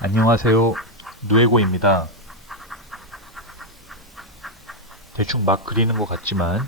안녕하세요. 누에고입니다. 대충 막 그리는 것 같지만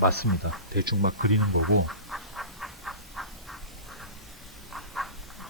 맞습니다. 대충 막 그리는 거고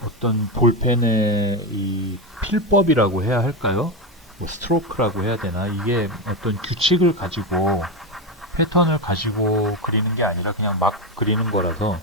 어떤 볼펜의 이 필법이라고 해야 할까요? 뭐 스트로크라고 해야 되나? 이게 어떤 규칙을 가지고 패턴을 가지고 그리는 게 아니라 그냥 막 그리는 거라서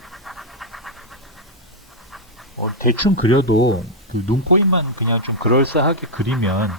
대충 그려도 그 눈코입만 그냥 좀 그럴싸하게 그리면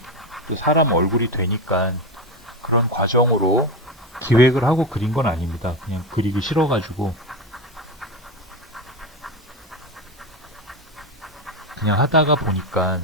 사람 얼굴이 되니까 그런 과정으로 기획을 하고 그린 건 아닙니다. 그냥 그리기 싫어가지고 그냥 하다가 보니까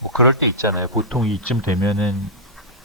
뭐 그럴 때 있잖아요. 보통 이쯤 되면은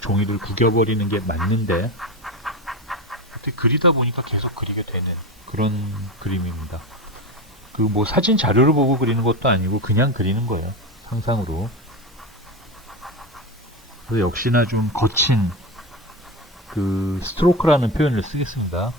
종이를 구겨버리는 게 맞는데 어떻게 그리다 보니까 계속 그리게 되는 그런 그림입니다. 그 뭐 사진 자료를 보고 그리는 것도 아니고 그냥 그리는 거예요. 상상으로. 그래서 역시나 좀 거친 그 스트로크라는 표현을 쓰겠습니다.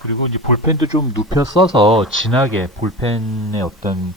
그리고 이제 볼펜도 좀 눕혀 써서 진하게 볼펜의 어떤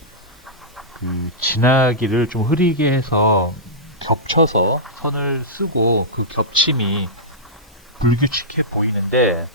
그 진하기를 좀 흐리게 해서 겹쳐서 선을 쓰고 그 겹침이 불규칙해 보이는데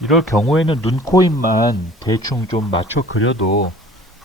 이럴 경우에는 눈, 코, 입만 대충 좀 맞춰 그려도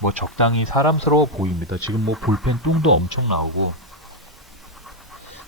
뭐 적당히 사람스러워 보입니다. 지금 뭐 볼펜 똥도 엄청 나오고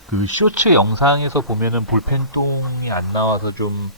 그 쇼츠 영상에서 보면은 볼펜 똥이 안 나와서 좀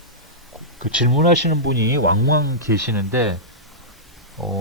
그 질문하시는 분이 왕왕 계시는데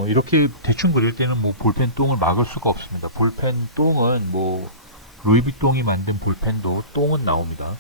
이렇게 대충 그릴 때는 뭐 볼펜 똥을 막을 수가 없습니다. 볼펜 똥은 뭐 루이비통이 만든 볼펜도 똥은 나옵니다.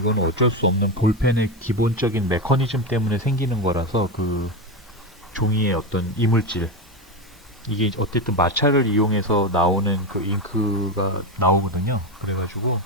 이건 어쩔 수 없는 볼펜의 기본적인 메커니즘 때문에 생기는 거라서 그 종이의 어떤 이물질 이게 어쨌든 마찰을 이용해서 나오는 그 잉크가 나오거든요. 그래가지고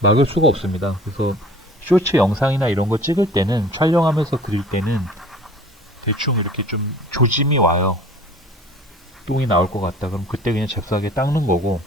막을 수가 없습니다. 그래서 쇼츠 영상이나 이런 거 찍을 때는 촬영하면서 그릴 때는 대충 이렇게 좀 조짐이 와요. 똥이 나올 것 같다. 그럼 그때 그냥 잽싸게 닦는 거고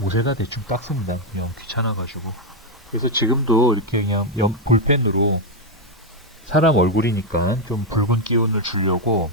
옷에다 대충 닦습니다. 그냥 귀찮아가지고. 그래서 지금도 이렇게 그냥 볼펜으로 사람 얼굴이니까 좀 붉은 기운을 주려고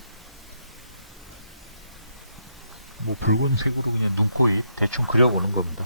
뭐 붉은색으로 그냥 눈코입 대충 그려보는 겁니다.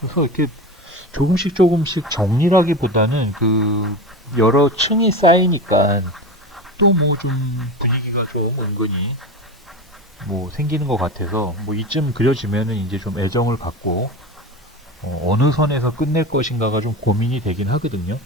그래서 이렇게 조금씩 조금씩 정리라기보다는 그 여러 층이 쌓이니까 또 뭐 좀 분위기가 좀 은근히 뭐 생기는 것 같아서 뭐 이쯤 그려지면은 이제 좀 애정을 갖고 어느 선에서 끝낼 것인가가 좀 고민이 되긴 하거든요.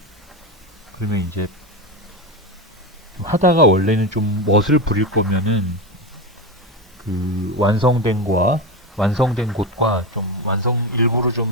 그러면 이제 하다가 원래는 좀 멋을 부릴 거면은 그 완성된 곳과 좀 완성 일부러 좀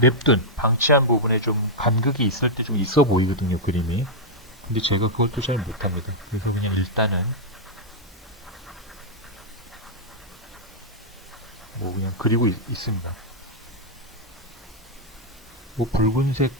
냅둔 방치한 부분에 좀 간극이 있을 때 좀 있어 보이거든요, 그림이. 근데 제가 그것도 잘 못합니다. 그래서 그냥 일단은 뭐 그냥 그리고 있습니다. 뭐 붉은색,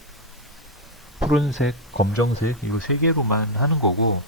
푸른색, 검정색 이거 세 개로만 하는 거고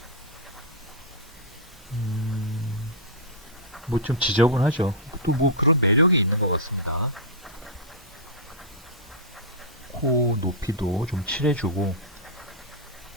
뭐 좀 지저분하죠. 또 뭐 그런 매력이 있는 것 같습니다. 코 높이도 좀 칠해주고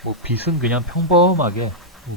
뭐 빛은 그냥 평범하게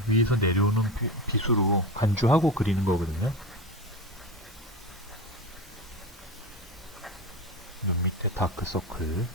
위에서 내려오는 빛으로 간주하고 그리는 거거든요. 눈 밑에 다크서클.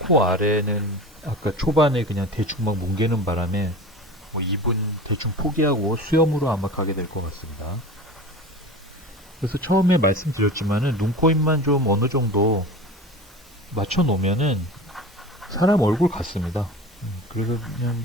코 아래는 아까 초반에 그냥 대충 막 뭉개는 바람에 뭐 입은 대충 포기하고 수염으로 아마 가게 될 것 같습니다. 그래서 처음에 말씀드렸지만은 눈, 코, 입만 좀 어느 정도 맞춰 놓으면은 사람 얼굴 같습니다. 그래서 그냥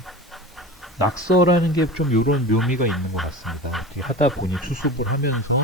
낙서라는 게 좀 이런 묘미가 있는 것 같습니다. 어떻게 하다 보니 수습을 하면서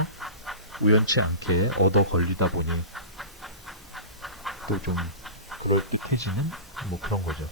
우연치 않게 얻어 걸리다 보니 또 좀 그럴듯해지는 뭐 그런 거죠.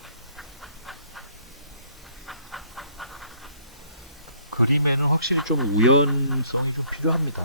그림에는 확실히 좀 우연성이 좀 필요합니다.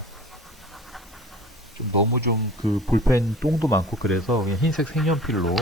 좀 너무 좀 그 볼펜 똥도 많고 그래서 그냥 흰색 색연필로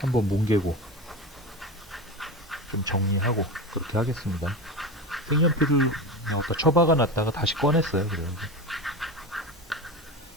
한번 뭉개고 좀 정리하고 그렇게 하겠습니다. 색연필을 아까 처박아 놨다가 다시 꺼냈어요. 그래서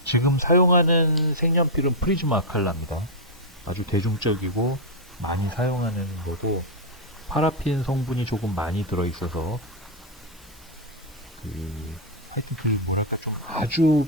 지금 사용하는 색연필은 프리즈마 아칼라입니다. 아주 대중적이고 많이 사용하는 거고, 파라핀 성분이 조금 많이 들어있어서 하여튼 뭐랄까 좀 아주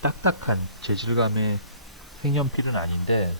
딱딱한 재질감의 색연필은 아닌데,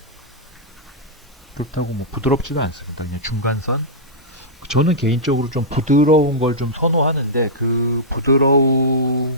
그렇다고 뭐 부드럽지도 않습니다. 그냥 중간선. 저는 개인적으로 좀 부드러운 걸 좀 선호하는데, 그 부드러움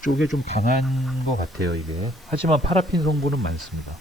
쪽에 좀 강한 것 같아요, 이게. 하지만 파라핀 성분은 많습니다.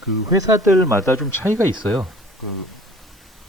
그 회사들마다 좀 차이가 있어요. 그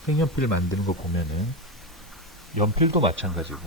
색연필 만드는 거 보면은 연필도 마찬가지고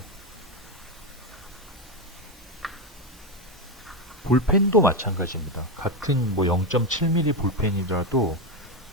볼펜도 마찬가지입니다. 같은 뭐 0.7mm 볼펜이라도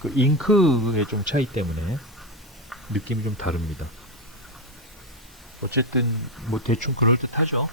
그 잉크의 좀 차이 때문에 느낌이 좀 다릅니다. 어쨌든 뭐 대충 그럴듯하죠.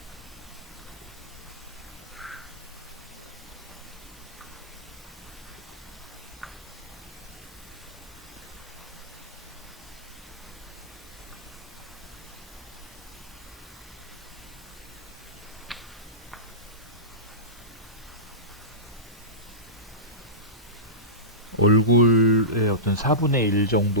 얼굴의 어떤 4분의 1 정도,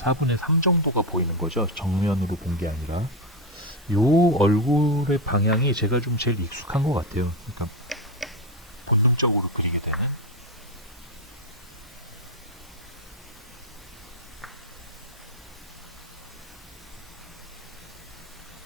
4분의 3 정도가 보이는 거죠. 정면으로 본 게 아니라. 요 얼굴의 방향이 제가 좀 제일 익숙한 것 같아요. 그러니까 본능적으로 그리게 되는.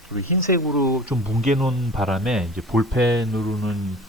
그리고 흰색으로 좀 뭉개놓은 바람에 이제 볼펜으로는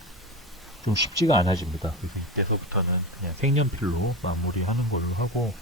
좀 쉽지가 않아집니다. 그래서 이때서부터는 그냥 색연필로 마무리하는 걸로 하고,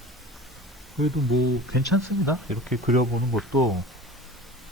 그래도 뭐 괜찮습니다. 이렇게 그려보는 것도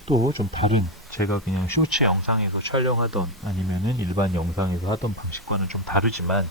또 좀 다른, 제가 그냥 쇼츠 영상에서 촬영하던 아니면은 일반 영상에서 하던 방식과는 좀 다르지만,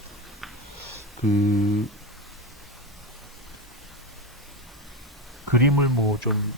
그 그림을 뭐 좀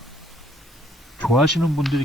좋아하시는 분들이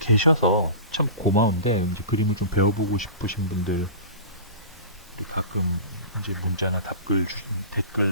계셔서 참 고마운데, 이제 그림을 좀 배워보고 싶으신 분들 가끔 이제 문자나 댓글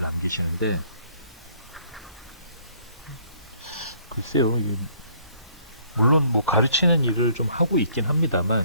남기시는데, 글쎄요, 물론 뭐 가르치는 일을 좀 하고 있긴 합니다만,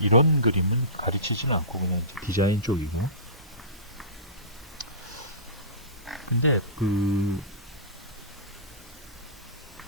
이런 그림은 가르치지는 않고 그냥 디자인 쪽이고. 근데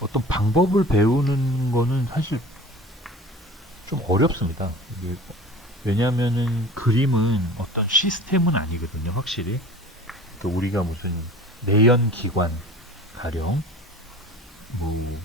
어떤 방법을 배우는 거는 사실 좀 어렵습니다. 왜냐하면은 그림은 어떤 시스템은 아니거든요, 확실히. 우리가 무슨 내연기관 가령 뭐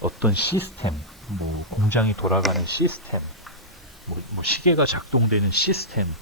어떤 시스템, 뭐 공장이 돌아가는 시스템, 뭐 시계가 작동되는 시스템,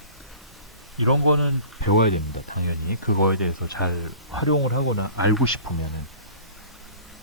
이런 거는 배워야 됩니다. 당연히 그거에 대해서 잘 활용을 하거나 알고 싶으면은.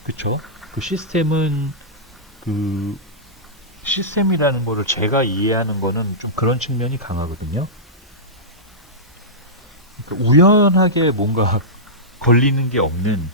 그쵸? 그 시스템은, 그 시스템이라는 거를 제가 이해하는 거는 좀 그런 측면이 강하거든요. 그러니까 우연하게 뭔가 걸리는 게 없는,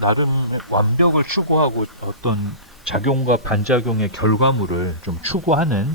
나름 완벽을 추구하고 어떤 작용과 반작용의 결과물을 좀 추구하는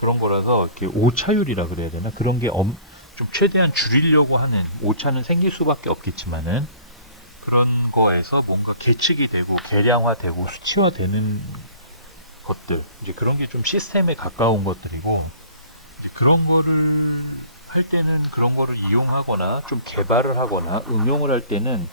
그런 거라서, 이렇게 오차율이라 그래야 되나? 그런 게 좀 최대한 줄이려고 하는, 오차는 생길 수밖에 없겠지만은 그런 거에서 뭔가 계측이 되고 계량화되고 수치화되는 것들, 이제 그런 게 좀 시스템에 가까운 것들이고, 그런 거를 할 때는, 그런 거를 이용하거나 좀 개발을 하거나 응용을 할 때는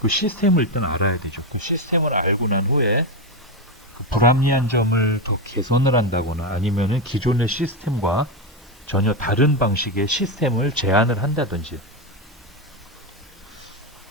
그 시스템을 일단 알아야 되죠. 그 시스템을 알고 난 후에 그 불합리한 점을 더 개선을 한다거나 아니면은 기존의 시스템과 전혀 다른 방식의 시스템을 제안을 한다든지,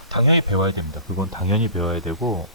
당연히 배워야 됩니다. 그건 당연히 배워야 되고,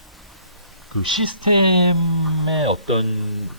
그 시스템의 어떤,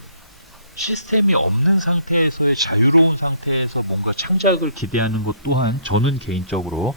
시스템이 없는 상태에서의 자유로운 상태에서 뭔가 창작을 기대하는 것 또한 저는 개인적으로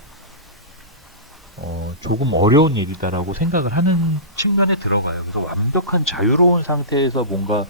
조금 어려운 일이다라고 생각을 하는 측면에 들어가요. 그래서 완벽한 자유로운 상태에서 뭔가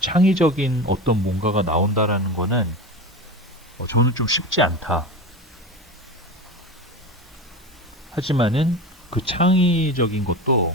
창의적인 어떤 뭔가가 나온다라는 거는 저는 좀 쉽지 않다. 하지만은 그 창의적인 것도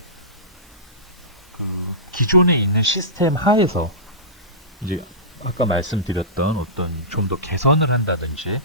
그 기존에 있는 시스템 하에서, 이제 아까 말씀드렸던 어떤 좀 더 개선을 한다든지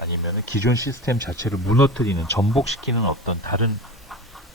아니면 기존 시스템 자체를 무너뜨리는, 전복시키는 어떤 다른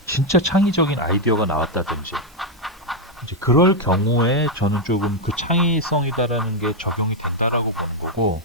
진짜 창의적인 아이디어가 나왔다든지 이제 그럴 경우에 저는 조금 그 창의성이다라는 게 적용이 된다라고 보는 거고,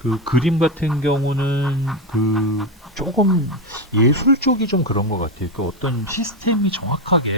그 그림 같은 경우는 그 조금 예술 쪽이 좀 그런 것 같아요. 그 어떤 시스템이 정확하게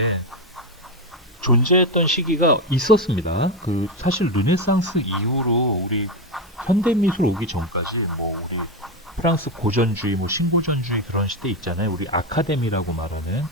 존재했던 시기가 있었습니다. 그 사실 르네상스 이후로 우리 현대미술 오기 전까지 뭐 우리 프랑스 고전주의, 뭐 신고전주의 그런 시대 있잖아요. 우리 아카데미라고 말하는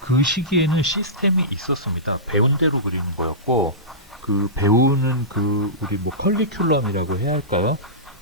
그 시기에는 시스템이 있었습니다. 배운 대로 그리는 거였고, 그 배우는 그 우리 뭐 컬리큘럼이라고 해야 할까요?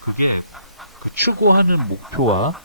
그게 그 추구하는 목표와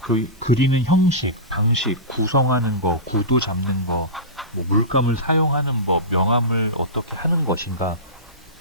그 그리는 형식, 방식, 구성하는 거, 구도 잡는 거, 뭐 물감을 사용하는 법, 명암을 어떻게 하는 것인가,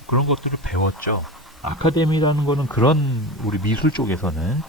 그런 것들을 배웠죠. 아카데미라는 거는 그런 우리 미술 쪽에서는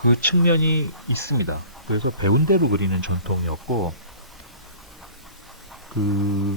그 측면이 있습니다. 그래서 배운 대로 그리는 전통이었고,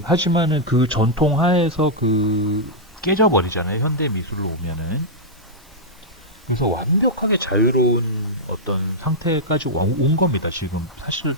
하지만은 그 전통 하에서 깨져버리잖아요. 현대 미술로 오면은. 그래서 완벽하게 자유로운 어떤 상태까지 온 겁니다. 지금 사실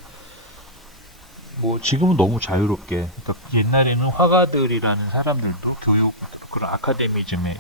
뭐 지금은 너무 자유롭게. 그러니까 옛날에는 화가들이라는 사람들도 교육, 그런 아카데미즘에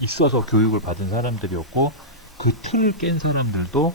있어서 교육을 받은 사람들이었고, 그 틀을 깬 사람들도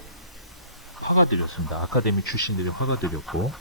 화가들이었습니다. 아카데미 출신들이 화가들이었고.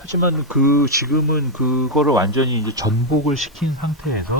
하지만 지금은 그거를 완전히 이제 전복을 시킨 상태에서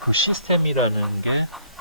그 시스템이라는 게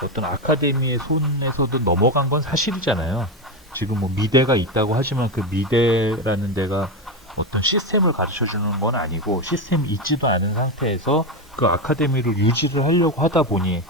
어떤 아카데미의 손에서도 넘어간 건 사실이잖아요. 지금 뭐 미대가 있다고 하지만 그 미대라는 데가 어떤 시스템을 가르쳐 주는 건 아니고, 시스템이 있지도 않은 상태에서 그 아카데미를 유지를 하려고 하다 보니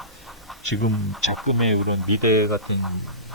지금 작금의 그런 미대 같은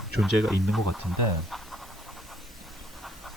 존재가 있는 것 같은데,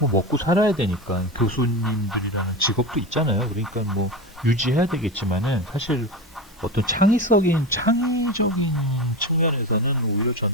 뭐 먹고 살아야 되니까 교수님들이라는 직업도 있잖아요. 그러니까 뭐 유지해야 되겠지만은, 사실 어떤 창의적인 측면에서는 오히려 전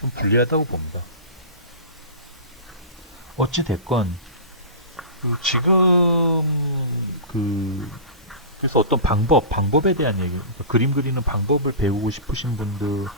좀 불리하다고 봅니다. 어찌 됐건 지금 그래서 어떤 방법에 대한 얘기, 그러니까 그림 그리는 방법을 배우고 싶으신 분들이라면은,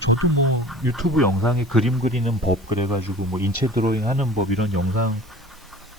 저도 뭐 유튜브 영상에 그림 그리는 법 그래가지고 뭐 인체 드로잉 하는 법 이런 영상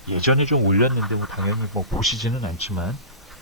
예전에 좀 올렸는데 뭐 당연히 뭐 보시지는 않지만,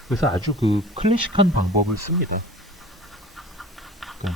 그래서 아주 그 클래식한 방법을 씁니다.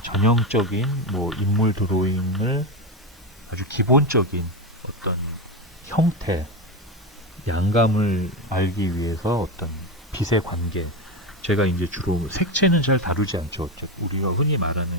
전형적인 뭐 인물 드로잉을 아주 기본적인 어떤 형태, 양감을 알기 위해서 어떤 빛의 관계, 제가 이제 주로 색채는 잘 다루지 않죠. 우리가 흔히 말하는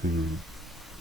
그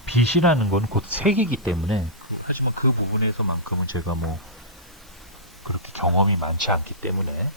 빛이라는 건 곧 색이기 때문에, 하지만 그 부분에서만큼은 제가 뭐 그렇게 경험이 많지 않기 때문에,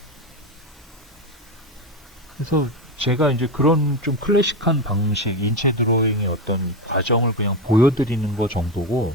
그래서 제가 이제 그런 좀 클래식한 방식, 인체 드로잉의 어떤 과정을 그냥 보여드리는 거 정도고,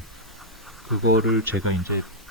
그거를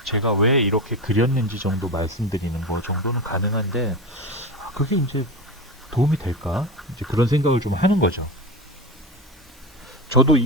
제가 왜 이렇게 그렸는지 정도 말씀드리는 거 정도는 가능한데, 그게 이제 도움이 될까? 이제 그런 생각을 좀 하는 거죠. 저도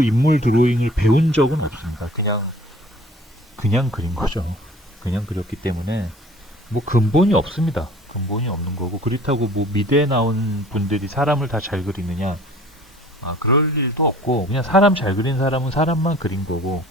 인물 드로잉을 배운 적은 없습니다. 그냥 그린 거죠. 그냥 그렸기 때문에 뭐 근본이 없습니다. 근본이 없는 거고, 그렇다고 뭐 미대에 나온 분들이 사람을 다 잘 그리느냐? 그럴 일도 없고, 그냥 사람 잘 그린 사람은 사람만 그린 거고,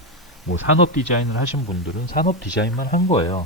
뭐 산업 디자인을 하신 분들은 산업 디자인만 한 거예요.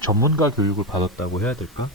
전문가 교육을 받았다고 해야 될까?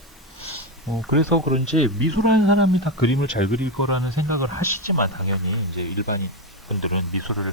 그래서 그런지 미술하는 사람이 다 그림을 잘 그릴 거라는 생각을 하시지만, 당연히 이제 일반인 분들은, 미술을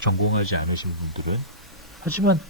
전공하지 않으신 분들은, 하지만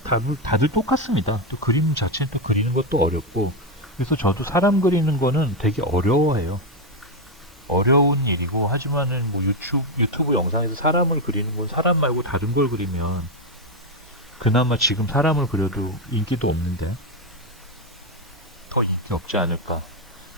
다들 똑같습니다. 또 그림 자체는 또 그리는 것도 어렵고, 그래서 저도 사람 그리는 거는 되게 어려워해요. 어려운 일이고, 하지만은 뭐 유튜브 영상에서 사람을 그리는 건, 사람 말고 다른 걸 그리면 그나마 지금 사람을 그려도 인기도 없는데 더 인기 없지 않을까.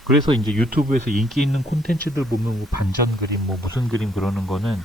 그래서 이제 유튜브에서 인기 있는 콘텐츠들 보면 뭐 반전 그림, 뭐 무슨 그림 그러는 거는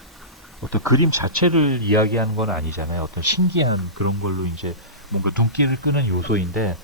어떤 그림 자체를 이야기하는 건 아니잖아요. 어떤 신기한 그런 걸로 이제 뭔가 눈길을 끄는 요소인데,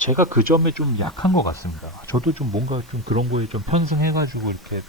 제가 그 점에 좀 약한 것 같습니다. 저도 좀 뭔가 좀 그런 거에 좀 편승해가지고 이렇게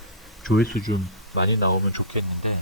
조회수 좀 많이 나오면 좋겠는데,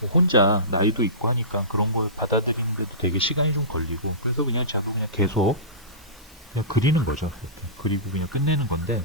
뭐 혼자 나이도 있고 하니까 그런 걸 받아들이는데도 되게 시간이 좀 걸리고, 그래서 그냥 제가 그냥 계속 그냥 그리는 거죠. 그리고 그냥 끝내는 건데,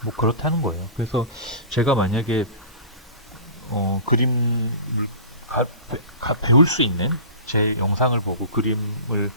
뭐 그렇다는 거예요. 그래서 제가 만약에 그림을 배울 수 있는 제 영상을 보고 그림을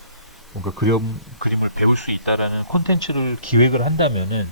뭔가 그림을 배울 수 있다라는 콘텐츠를 기획을 한다면은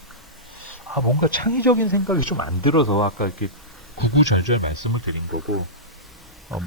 뭔가 창의적인 생각이 좀 안 들어서 아까 이렇게 구구절절 말씀을 드린 거고 어,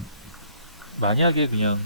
만약에 그냥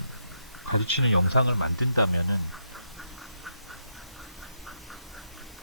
가르치는 영상을 만든다면은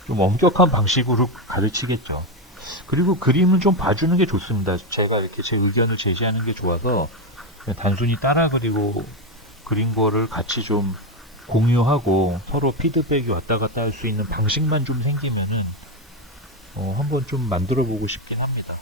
좀 엄격한 방식으로 가르치겠죠. 그리고 그림은 좀 봐주는 게 좋습니다. 제가 이렇게 제 의견을 제시하는 게 좋아서 그냥 단순히 따라 그리고 그린 거를 같이 좀 공유하고 서로 피드백이 왔다 갔다 할 수 있는 방식만 좀 생기면은 한번 좀 만들어 보고 싶긴 합니다.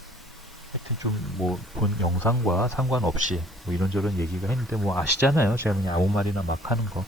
하여튼 좀 뭐 본 영상과 상관없이 뭐 이런저런 얘기가 했는데 뭐 아시잖아요. 제가 그냥 아무 말이나 막 하는 거.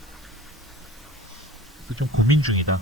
좀 고민 중이다.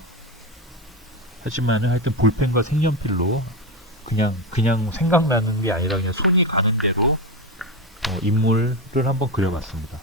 하지만은 하여튼 볼펜과 색연필로 그냥 생각나는 게 아니라 그냥 손이 가는 대로 인물을 한번 그려봤습니다.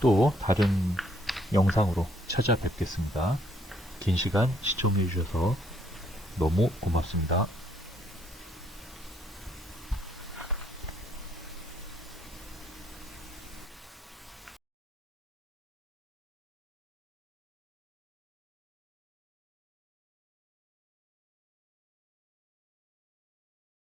또 다른 영상으로 찾아뵙겠습니다. 긴 시간 시청해주셔서 너무 고맙습니다.